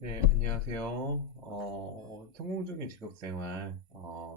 네, 안녕하세요. 성공적인 직업생활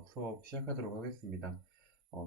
수업 시작하도록 하겠습니다.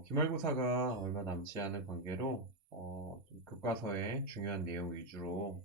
기말고사가 얼마 남지 않은 관계로 좀 교과서의 중요한 내용 위주로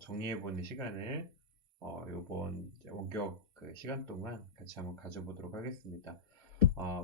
정리해보는 시간을 요번 이제 원격 그 시간 동안 같이 한번 가져보도록 하겠습니다.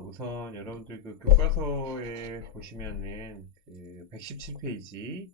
우선 여러분들 그 교과서에 보시면은 그 117페이지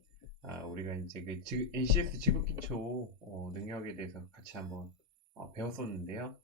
우리가 이제 그 NCS 직업기초 능력에 대해서 같이 한번 배웠었는데요.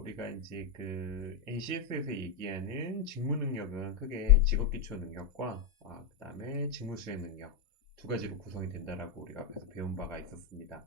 우리가 이제 그 NCS에서 얘기하는 직무 능력은 크게 직업기초 능력과 그 다음에 직무 수행 능력 두 가지로 구성이 된다라고 우리가 앞에서 배운 바가 있었습니다.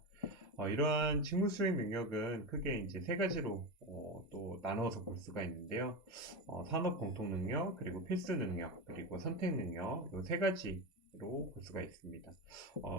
이러한 직무 수행 능력은 크게 이제 세 가지로 또 나누어서 볼 수가 있는데요. 산업 공통 능력, 그리고 필수 능력, 그리고 선택 능력, 이 세 가지로 볼 수가 있습니다.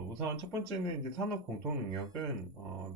우선 첫 번째는 이제 산업 공통 능력은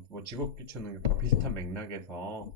뭐 직업 기초 능력과 비슷한 맥락에서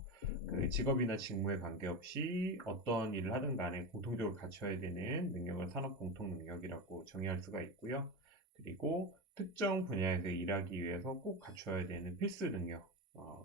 그 직업이나 직무에 관계없이 어떤 일을 하든 간에 공통적으로 갖춰야 되는 능력을 산업 공통 능력이라고 정의할 수가 있고요. 그리고 특정 분야에서 일하기 위해서 꼭 갖춰야 되는 필수 능력,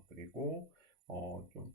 그리고 좀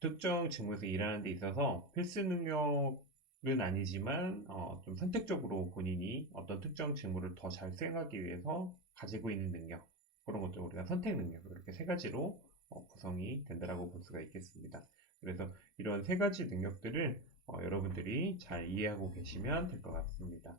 특정 직무에서 일하는 데 있어서 필수 능력은 아니지만 좀 선택적으로 본인이 어떤 특정 직무를 더 잘 수행하기 위해서 가지고 있는 능력, 그런 것들 우리가 선택 능력, 이렇게 세 가지로 구성이 된다라고 볼 수가 있겠습니다. 그래서 이런 세 가지 능력들을 여러분들이 잘 이해하고 계시면 될 것 같습니다.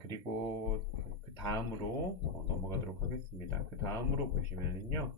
그리고 그 다음으로 넘어가도록 하겠습니다. 그 다음으로 보시면은요,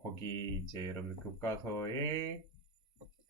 거기 이제 여러분 교과서의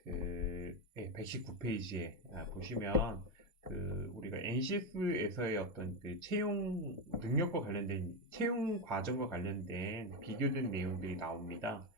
그 119페이지에 보시면 그 우리가 NCS에서의 어떤 그 채용 능력과 관련된 채용 과정과 관련된 비교된 내용들이 나옵니다.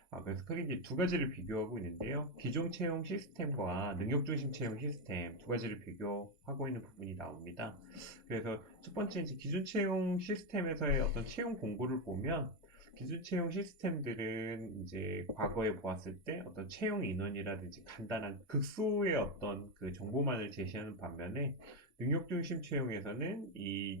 그래서 크게 이제 두 가지를 비교하고 있는데요. 기존 채용 시스템과 능력 중심 채용 시스템 두 가지를 비교하고 있는 부분이 나옵니다. 그래서 첫 번째 이제 기존 채용 시스템에서의 어떤 채용 공고를 보면 기술 채용 시스템들은 이제 과거에 보았을 때 어떤 채용 인원이라든지 간단한 극소의 어떤 그 정보만을 제시하는 반면에 능력 중심 채용에서는 이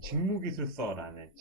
직무기술서라는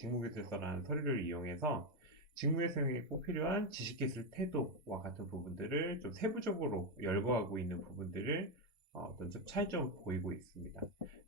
서류를 이용해서 직무의 수행에 꼭 필요한 지식기술 태도와 같은 부분들을 좀 세부적으로 열거하고 있는 부분들을 어떤 좀 차이점을 보이고 있습니다.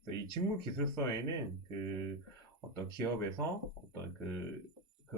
그래서 이 직무기술서에는 그 어떤 기업에서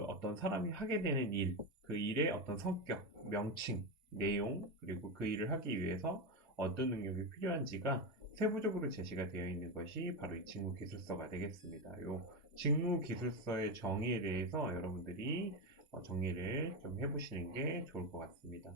어떤 사람이 하게 되는 일, 그 일의 어떤 성격, 명칭, 내용, 그리고 그 일을 하기 위해서 어떤 능력이 필요한지가 세부적으로 제시가 되어 있는 것이 바로 이 직무기술서가 되겠습니다. 요 직무기술서의 정의에 대해서 여러분들이 정리를 좀 해보시는 게 좋을 것 같습니다.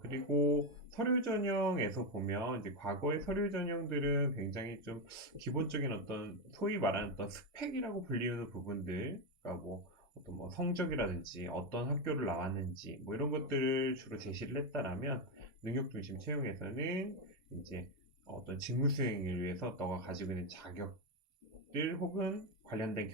그리고 서류 전형에서 보면 이제 과거의 서류 전형들은 굉장히 좀 기본적인 어떤 소위 말하는 어떤 스펙이라고 불리우는 부분들, 그러니까 뭐 어떤 뭐 성적이라든지 어떤 학교를 나왔는지 뭐 이런 것들을 주로 제시를 했다라면 능력 중심 채용에서는 이제 어떤 직무 수행을 위해서 너가 가지고 있는 자격들 혹은 관련된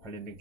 관련된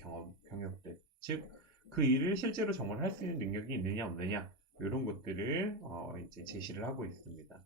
경력들, 즉 그 일을 실제로 정말 할 수 있는 능력이 있느냐 없느냐 이런 것들을 이제 제시를 하고 있습니다.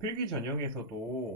필기 전형에서도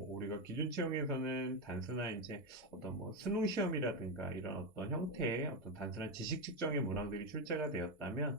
우리가 기준 채용에서는 단순한 이제 어떤 뭐 수능 시험이라든가 이런 어떤 형태의 어떤 단순한 지식 측정의 문항들이 출제가 되었다면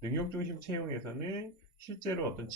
능력 중심 채용에서는 실제로 어떤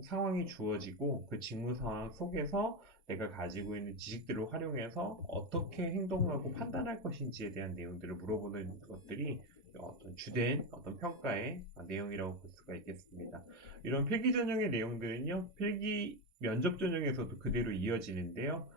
상황이 주어지고 그 직무 상황 속에서 내가 가지고 있는 지식들을 활용해서 어떻게 행동하고 판단할 것인지에 대한 내용들을 물어보는 것들이 어떤 주된 어떤 평가의 내용이라고 볼 수가 있겠습니다. 이런 필기 전형의 내용들은요, 필기 면접 전형에서도 그대로 이어지는데요.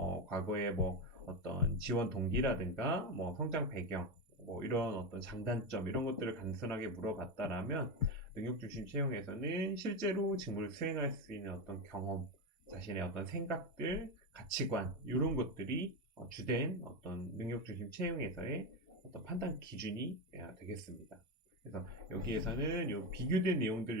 과거에 뭐 어떤 지원 동기라든가 뭐 성장 배경, 뭐 이런 어떤 장단점 이런 것들을 단순하게 물어봤다라면 능력 중심 채용에서는 실제로 직무를 수행할 수 있는 어떤 경험, 자신의 어떤 생각들, 가치관 이런 것들이 주된 어떤 능력 중심 채용에서의 어떤 판단 기준이 되겠습니다. 그래서 여기에서는 요 비교된 내용들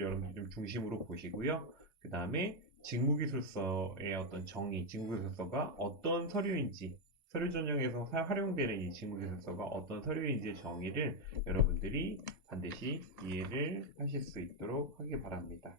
여러분들 좀 중심으로 보시고요. 그 다음에 직무기술서의 어떤 정의, 직무기술서가 어떤 서류인지, 서류 전형에서 활용되는 이 직무기술서가 어떤 서류인지의 정의를 여러분들이 반드시 이해를 하실 수 있도록 하기 바랍니다.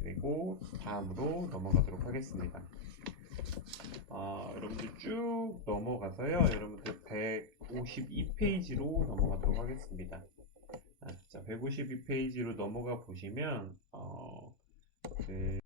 그리고 다음으로 넘어가도록 하겠습니다. 여러분들 쭉 넘어가서요. 여러분들 152페이지로 넘어가도록 하겠습니다. 자, 152페이지로 넘어가 보시면, 그,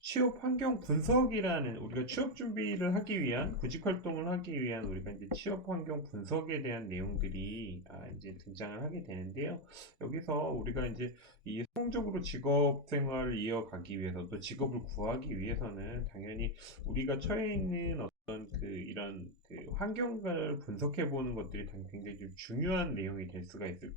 취업 환경 분석이라는 우리가 취업 준비를 하기 위한 구직 활동을 하기 위한 우리가 이제 취업 환경 분석에 대한 내용들이 이제 등장을 하게 되는데요. 여기서 우리가 이제 이 성공적으로 직업 생활을 이어가기 위해서 또 직업을 구하기 위해서는 당연히 우리가 처해 있는 어떤 이런 환경을 분석해 보는 것들이 굉장히 좀 중요한 내용이 될 수가 있을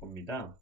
겁니다.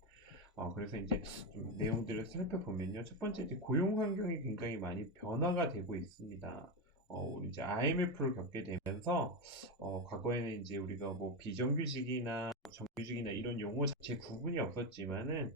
그래서 이제 좀 내용들을 살펴보면요. 첫 번째, 이제 고용 환경이 굉장히 많이 변화가 되고 있습니다. 우리 이제 IMF를 겪게 되면서, 과거에는 이제 우리가 뭐 비정규직이나 정규직이나 이런 용어 자체 구분이 없었지만은,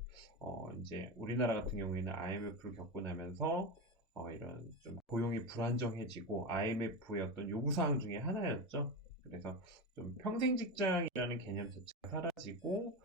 이제 우리나라 같은 경우에는 IMF를 겪고 나면서, 이런 좀 고용이 불안정해지고 IMF의 어떤 요구사항 중에 하나였죠. 그래서 좀 평생 직장이라는 개념 자체가 사라지고,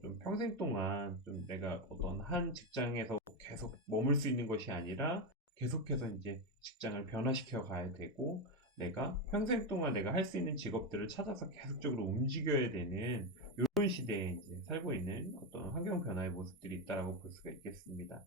좀 평생 동안 좀 내가 어떤 한 직장에서 계속 머물 수 있는 것이 아니라 계속해서 이제 직장을 변화시켜 가야 되고 내가 평생 동안 내가 할 수 있는 직업들을 찾아서 계속적으로 움직여야 되는 이런 시대에 이제 살고 있는 어떤 환경 변화의 모습들이 있다라고 볼 수가 있겠습니다.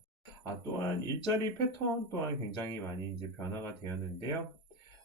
또한 일자리 패턴 또한 굉장히 많이 이제 변화가 되었는데요.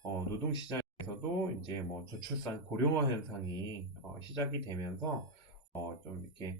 노동시장에서도 이제 뭐 저출산 고령화 현상이 시작이 되면서 좀 이렇게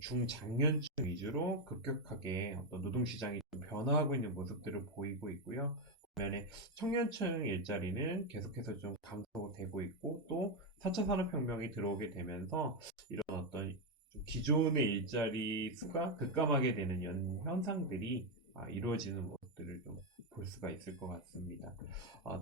중장년층 위주로 급격하게 어떤 노동시장이 좀 변화하고 있는 모습들을 보이고 있고요. 반면에 청년층 일자리는 계속해서 좀 감소되고 있고 또 4차 산업혁명이 들어오게 되면서 이런 어떤 좀 기존의 일자리 수가 급감하게 되는 현상들이 이루어지는 모습들을 좀 볼 수가 있을 것 같습니다.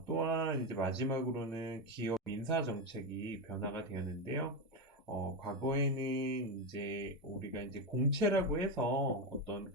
또한 이제 마지막으로는 기업 인사 정책이 변화가 되었는데요. 과거에는 이제 우리가 이제 공채라고 해서 어떤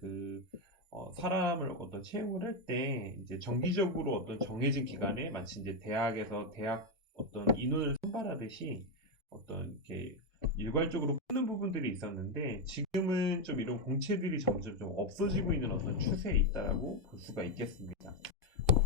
사람을 어떤 채용을 할 때 이제 정기적으로 어떤 정해진 기간에 마치 이제 대학에서 대학 어떤 인원을 선발하듯이 어떤 이렇게 일괄적으로 뽑는 부분들이 있었는데 지금은 좀 이런 공채들이 점점 좀 없어지고 있는 어떤 추세에 있다라고 볼 수가 있겠습니다.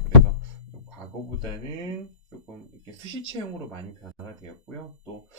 그래서 좀 과거보다는 조금 이렇게 수시 채용으로 많이 변화가 되었고요. 또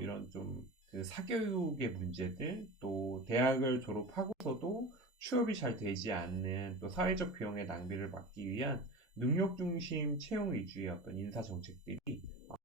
이런 좀 사교육의 문제들, 또 대학을 졸업하고서도 취업이 잘 되지 않는 또 사회적 비용의 낭비를 막기 위한 능력 중심 채용 위주의 어떤 인사 정책들이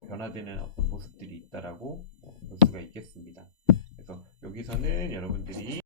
변화되는 어떤 모습들이 있다라고 볼 수가 있겠습니다. 그래서 여기서는 여러분들이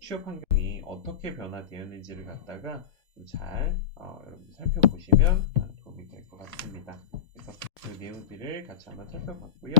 취업 환경이 어떻게 변화되었는지를 갖다가 잘 여러분들 살펴보시면 도움이 될 것 같습니다. 그래서 그 내용들을 같이 한번 살펴봤고요.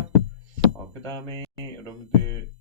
그 다음에 여러분들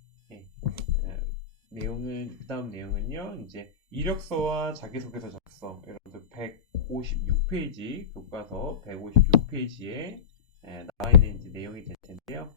그 다음 내용은요. 이제 이력서와 자기소개서 작성. 여러분들 156페이지 교과서 156페이지에 나와 있는 이제 내용이 될 텐데요.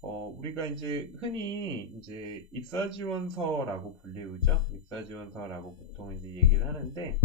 우리가 이제 흔히 이제 입사지원서라고 불리우죠. 입사지원서라고 보통 이제 얘기를 하는데,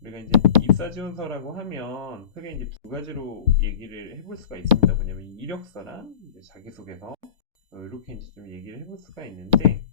우리가 이제 입사지원서라고 하면 크게 이제 두 가지로 얘기를 해볼 수가 있습니다. 뭐냐면 이력서랑 이제 자기소개서 이렇게 이제 좀 얘기를 해볼 수가 있는데,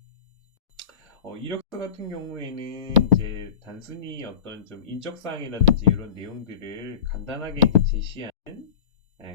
이력서 같은 경우에는 이제 단순히 어떤 좀 인적사항이라든지 이런 내용들을 간단하게 이제 제시하는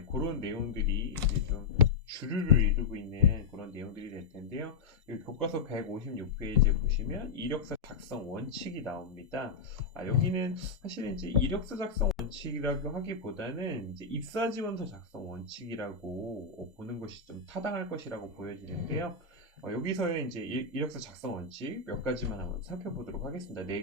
그런 내용들이 이제 좀 주류를 이루고 있는 그런 내용들이 될 텐데요. 여기 교과서 156페이지에 보시면 이력서 작성 원칙이 나옵니다. 여기는 사실 이제 이력서 작성 원칙이라고 하기보다는 이제 입사 지원서 작성 원칙이라고 보는 것이 좀 타당할 것이라고 보여지는데요. 여기서의 이제 이력서 작성 원칙 몇 가지만 한번 살펴보도록 하겠습니다. 네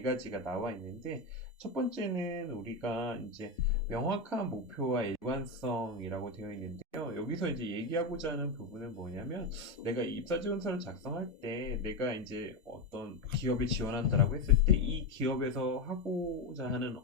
가지가 나와 있는데, 첫 번째는 우리가 이제 명확한 목표와 일관성이라고 되어 있는데요. 여기서 이제 얘기하고자 하는 부분은 뭐냐면, 내가 입사 지원서를 작성할 때 내가 이제 어떤 기업에 지원한다라고 했을 때 이 기업에서 하고자 하는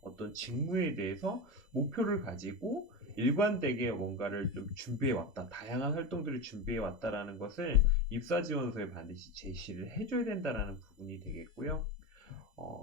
어떤 직무에 대해서 목표를 가지고 일관되게 뭔가를 좀 준비해 왔다, 다양한 활동들을 준비해 왔다라는 것을 입사 지원서에 반드시 제시를 해줘야 된다라는 부분이 되겠고요.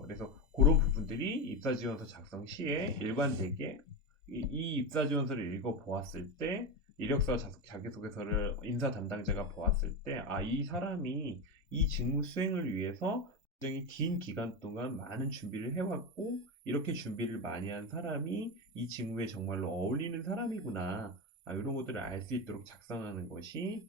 그래서 그런 부분들이 입사 지원서 작성 시에 일관되게 이 입사 지원서를 읽어 보았을 때, 이력서 자기소개서를 인사 담당자가 보았을 때, 이 사람이 이 직무 수행을 위해서 굉장히 긴 기간 동안 많은 준비를 해왔고 이렇게 준비를 많이 한 사람이 이 직무에 정말로 어울리는 사람이구나. 이런 것들을 알 수 있도록 작성하는 것이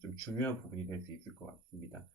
좀 중요한 부분이 될 수 있을 것 같습니다.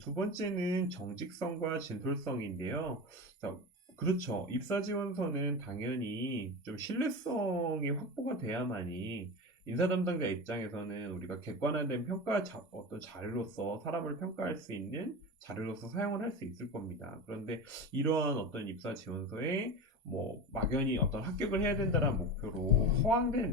두 번째는 정직성과 진솔성인데요. 자, 그렇죠. 입사 지원서는 당연히 좀 신뢰성이 확보가 돼야만이 인사 담당자 입장에서는 우리가 객관화된 평가 어떤 자료로서 사람을 평가할 수 있는 자료로서 사용을 할 수 있을 겁니다. 그런데 이러한 어떤 입사 지원서에 뭐 막연히 어떤 합격을 해야 된다는 목표로 허황된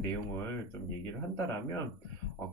내용을 좀 얘기를 한다라면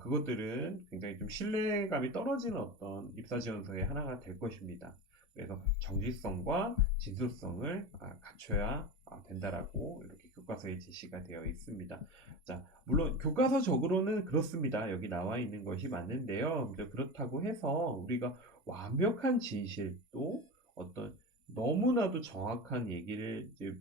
그것들은 굉장히 좀 신뢰감이 떨어지는 어떤 입사 지원서의 하나가 될 것입니다. 그래서 정직성과 진솔성을 갖춰야 된다라고 이렇게 교과서에 제시가 되어 있습니다. 자, 물론 교과서적으로는 그렇습니다. 여기 나와 있는 것이 맞는데요. 그렇다고 해서 우리가 완벽한 진실 또 어떤 너무나도 정확한 얘기를 이제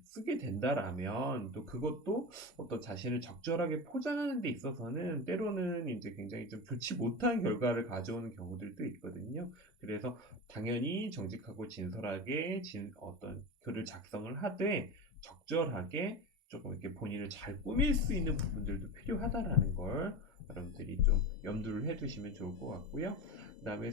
쓰게 된다라면 또 그것도 어떤 자신을 적절하게 포장하는 데 있어서는 때로는 이제 굉장히 좀 좋지 못한 결과를 가져오는 경우들도 있거든요. 그래서 당연히 정직하고 진솔하게 어떤 글을 작성을 하되 적절하게 조금 이렇게 본인을 잘 꾸밀 수 있는 부분들도 필요하다라는 걸 여러분들이 좀 염두를 해두시면 좋을 것 같고요. 그 다음에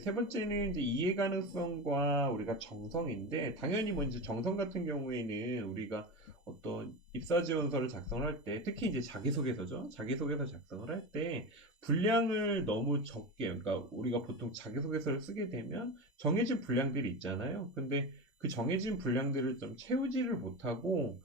세 번째는 이제 이해 가능성과 우리가 정성인데, 당연히 뭐 이제 정성 같은 경우에는 우리가 어떤 입사 지원서를 작성할 때, 특히 이제 자기소개서죠. 자기소개서 작성을 할 때 분량을 너무 적게, 그러니까 우리가 보통 자기소개서를 쓰게 되면 정해진 분량들이 있잖아요. 근데 그 정해진 분량들을 좀 채우지를 못하고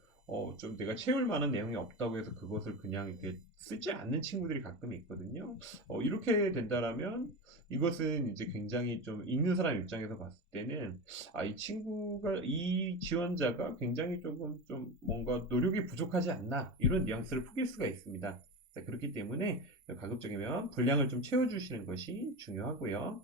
좀 내가 채울 만한 내용이 없다고 해서 그것을 그냥 이렇게 쓰지 않는 친구들이 가끔 있거든요. 이렇게 된다라면 이것은 이제 굉장히 좀 읽는 사람 입장에서 봤을 때는 이 친구가 이 지원자가 굉장히 조금 좀 뭔가 노력이 부족하지 않나 이런 뉘앙스를 풍길 수가 있습니다. 자, 그렇기 때문에 가급적이면 분량을 좀 채워주시는 것이 중요하고요.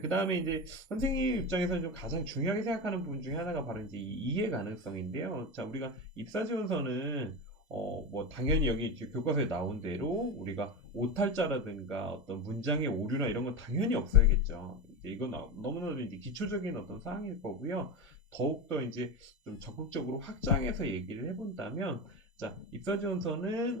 그 다음에 이제 선생님 입장에서는 좀 가장 중요하게 생각하는 부분 중에 하나가 바로 이제 이해 가능성인데요. 자, 우리가 입사 지원서는 뭐 당연히 여기 교과서에 나온 대로 우리가 오탈자라든가 어떤 문장의 오류나 이런 건 당연히 없어야겠죠. 이제 이건 너무나도 이제 기초적인 어떤 사항일 거고요. 더욱더 이제 좀 적극적으로 확장해서 얘기를 해본다면, 자, 입사 지원서는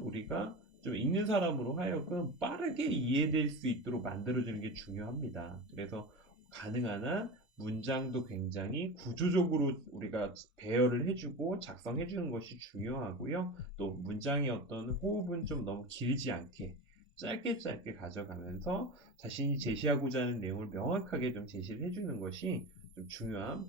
우리가 좀 읽는 사람으로 하여금 빠르게 이해될 수 있도록 만들어주는 게 중요합니다. 그래서 가능한 한 문장도 굉장히 구조적으로 우리가 배열을 해주고 작성해주는 것이 중요하고요. 또 문장의 어떤 호흡은 좀 너무 길지 않게 짧게 짧게 가져가면서 자신이 제시하고자 하는 내용을 명확하게 좀 제시를 해주는 것이 좀 중요한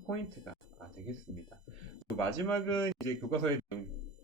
포인트가 되겠습니다. 마지막은 이제 교과서에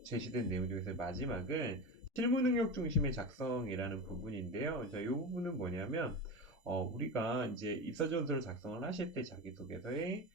제시된 내용 중에서 마지막은 실무 능력 중심의 작성이라는 부분인데요. 자, 이 부분은 뭐냐면 우리가 이제 입사지원서를 작성을 하실 때 자기소개서에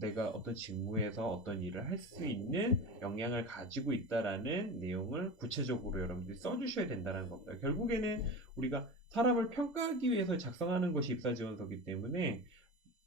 내가 어떤 직무에서 어떤 일을 할 수 있는 역량을 가지고 있다라는 내용을 구체적으로 여러분들이 써주셔야 된다는 겁니다. 결국에는 우리가 사람을 평가하기 위해서 작성하는 것이 입사지원서이기 때문에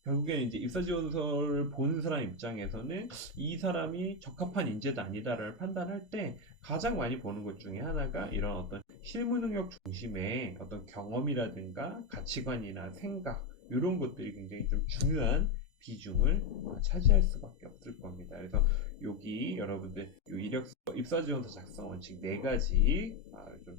결국엔 이제 입사지원서를 보는 사람 입장에서는 이 사람이 적합한 인재다 아니다를 판단할 때 가장 많이 보는 것 중에 하나가 이런 어떤 실무 능력 중심의 어떤 경험이라든가 가치관이나 생각 이런 것들이 굉장히 좀 중요한 비중을 차지할 수밖에 없을 겁니다. 그래서 여기 여러분들 이력서 입사지원서 작성 원칙 4가지 좀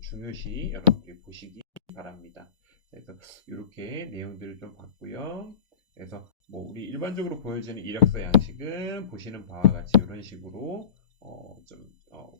중요시 여러분들이 보시기 바랍니다. 그래서 이렇게 내용들을 좀 봤고요. 그래서 뭐 우리 일반적으로 보여지는 이력서 양식은 보시는 바와 같이 이런 식으로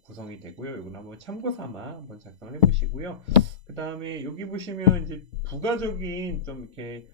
구성이 되고요. 이건 한번 참고 삼아 한번 작성을 해보시고요. 그 다음에 여기 보시면 이제 부가적인 좀 이렇게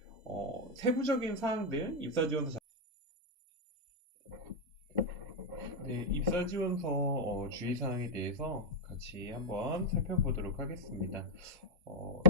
세부적인 사항들 입사지원서 네, 입사지원서 주의사항에 대해서 같이 한번 살펴보도록 하겠습니다.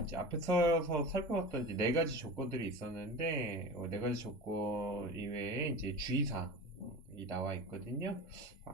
이제 앞에서 살펴봤던 이제 4가지 조건들이 있었는데, 4가지 조건 이외에 이제 주의사항이 나와 있거든요.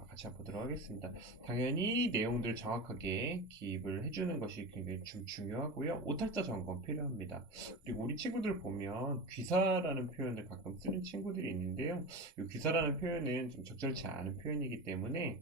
같이 한번 보도록 하겠습니다. 당연히 내용들 정확하게 기입을 해주는 것이 굉장히 중요하고요. 오탈자 점검 필요합니다. 그리고 우리 친구들 보면 귀사라는 표현을 가끔 쓰는 친구들이 있는데요. 이 귀사라는 표현은 좀 적절치 않은 표현이기 때문에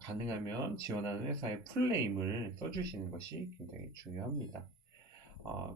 가능하면 지원하는 회사의 풀네임을 써주시는 것이 굉장히 중요합니다.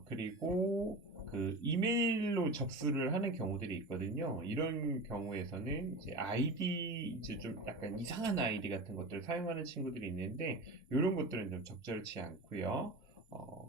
그리고 그 이메일로 접수를 하는 경우들이 있거든요. 이런 경우에서는 이제 아이디 이제 좀 약간 이상한 아이디 같은 것들을 사용하는 친구들이 있는데 이런 것들은 좀 적절치 않고요.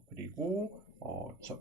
그리고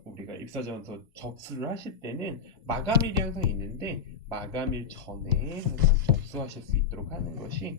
우리가 입사전서 접수를 하실 때는 마감일이 항상 있는데 마감일 전에 항상 접수하실 수 있도록 하는 것이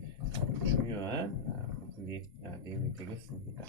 중요한 내용이 되겠습니다.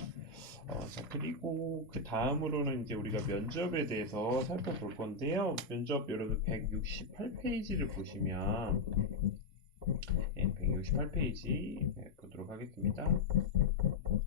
자, 그리고 그 다음으로는 이제 우리가 면접에 대해서 살펴볼 건데요. 면접 여러분 168페이지를 보시면 168페이지 보도록 하겠습니다.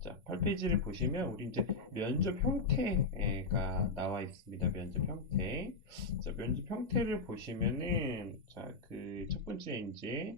자, 8페이지를 보시면 우리 이제 면접 형태가 나와 있습니다. 면접 형태. 자, 면접 형태를 보시면은 자, 그 첫 번째 이제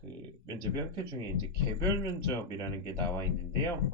그 면접 형태 중에 이제 개별 면접이라는 게 나와 있는데요.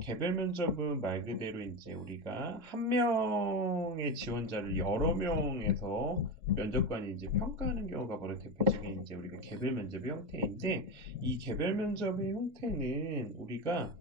개별 면접은 말 그대로 이제 우리가 한 명의 지원자를 여러 명에서 면접관이 이제 평가하는 경우가 바로 대표적인 이제 우리가 개별 면접의 형태인데 이 개별 면접의 형태는 우리가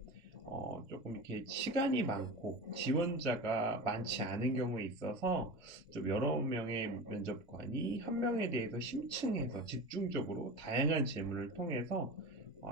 조금 이렇게 시간이 많고 지원자가 많지 않은 경우에 있어서 좀 여러 명의 면접관이 한 명에 대해서 심층해서 집중적으로 다양한 질문을 통해서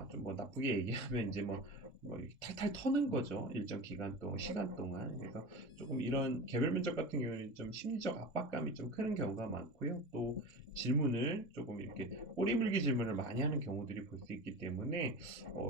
좀 뭐 나쁘게 얘기하면 이제 뭐 이렇게 탈탈 터는 거죠. 일정 기간 동안, 시간 동안. 그래서 조금 이런 개별 면접 같은 경우는 좀 심리적 압박감이 좀 크는 경우가 많고요. 또 질문을 조금 이렇게 꼬리물기 질문을 많이 하는 경우들이 볼 수 있기 때문에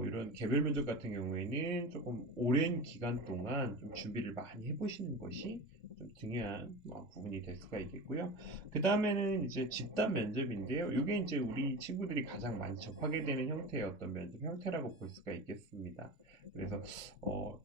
이런 개별 면접 같은 경우에는 조금 오랜 기간 동안 좀 준비를 많이 해보시는 것이 좀 중요한 부분이 될 수가 있겠고요. 그 다음에는 이제 집단 면접인데요. 이게 이제 우리 친구들이 가장 많이 접하게 되는 형태의 어떤 면접 형태라고 볼 수가 있겠습니다. 그래서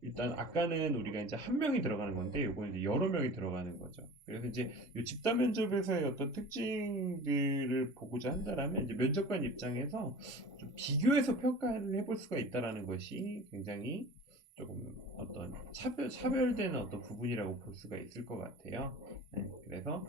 일단 아까는 우리가 이제 한 명이 들어가는 건데 이거는 이제 여러 명이 들어가는 거죠. 그래서 이제 이 집단 면접에서의 어떤 특징들을 보고자 한다라면 이제 면접관 입장에서 좀 비교해서 평가를 해볼 수가 있다라는 것이 굉장히 조금 어떤 차별되는 어떤 부분이라고 볼 수가 있을 것 같아요. 네, 그래서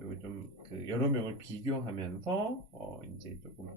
요 좀 그 여러 명을 비교하면서 이제 조금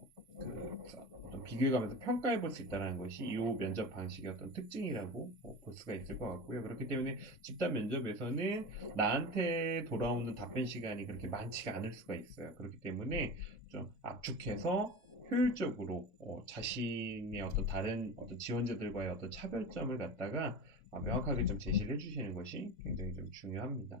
그 어떤 비교해가면서 평가해 볼 수 있다는 것이 이 면접 방식의 어떤 특징이라고 볼 수가 있을 것 같고요. 그렇기 때문에 집단 면접에서는 나한테 돌아오는 답변 시간이 그렇게 많지가 않을 수가 있어요. 그렇기 때문에 좀 압축해서 효율적으로 자신의 어떤 다른 어떤 지원자들과의 어떤 차별점을 갖다가 명확하게 좀 제시를 해주시는 것이 굉장히 좀 중요합니다.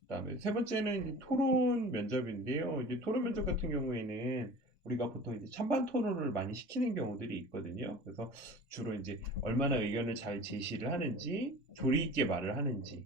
그다음에 세 번째는 이제 토론 면접인데요. 이제 토론 면접 같은 경우에는 우리가 보통 이제 찬반 토론을 많이 시키는 경우들이 있거든요. 그래서 주로 이제 얼마나 의견을 잘 제시를 하는지, 조리 있게 말을 하는지,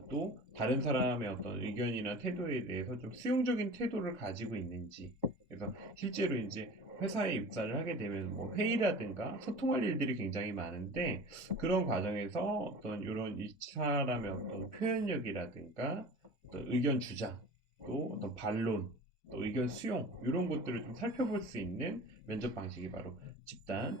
또 다른 사람의 어떤 의견이나 태도에 대해서 좀 수용적인 태도를 가지고 있는지. 그래서 실제로 이제 회사에 입사를 하게 되면 뭐 회의라든가 소통할 일들이 굉장히 많은데 그런 과정에서 어떤 이런 이 사람의 어떤 표현력이라든가 어떤 의견 주장, 또 어떤 반론, 또 의견 수용 이런 것들을 좀 살펴볼 수 있는 면접 방식이 바로 집단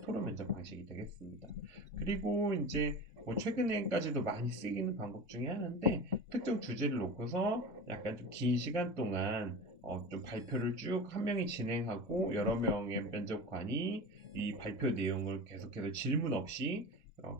토론 면접 방식이 되겠습니다. 그리고 이제 뭐 최근에까지도 많이 쓰이는 방법 중에 하나인데 특정 주제를 놓고서 약간 좀 긴 시간 동안 좀 발표를 쭉 한 명이 진행하고 여러 명의 면접관이 이 발표 내용을 계속해서 질문 없이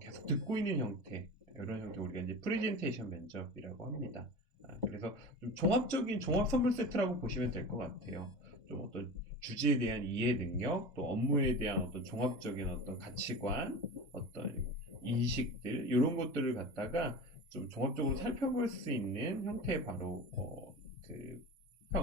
계속 듣고 있는 형태 이런 형태 우리가 이제 프레젠테이션 면접이라고 합니다. 그래서 좀 종합적인 종합 선물 세트라고 보시면 될 것 같아요. 좀 어떤 주제에 대한 이해 능력, 또 업무에 대한 어떤 종합적인 어떤 가치관, 어떤 인식들 이런 것들을 갖다가 좀 종합적으로 살펴볼 수 있는 형태의 바로 그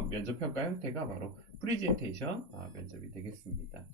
면접 평가 형태가 바로 프레젠테이션 면접이 되겠습니다.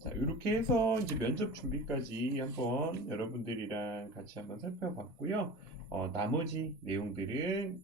자, 이렇게 해서 이제 면접 준비까지 한번 여러분들이랑 같이 한번 살펴봤고요. 나머지 내용들은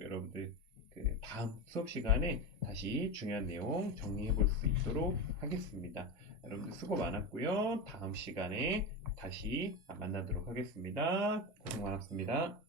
여러분들 그 다음 수업 시간에 다시 중요한 내용 정리해 볼 수 있도록 하겠습니다. 여러분들 수고 많았고요. 다음 시간에 다시 만나도록 하겠습니다. 고생 많았습니다.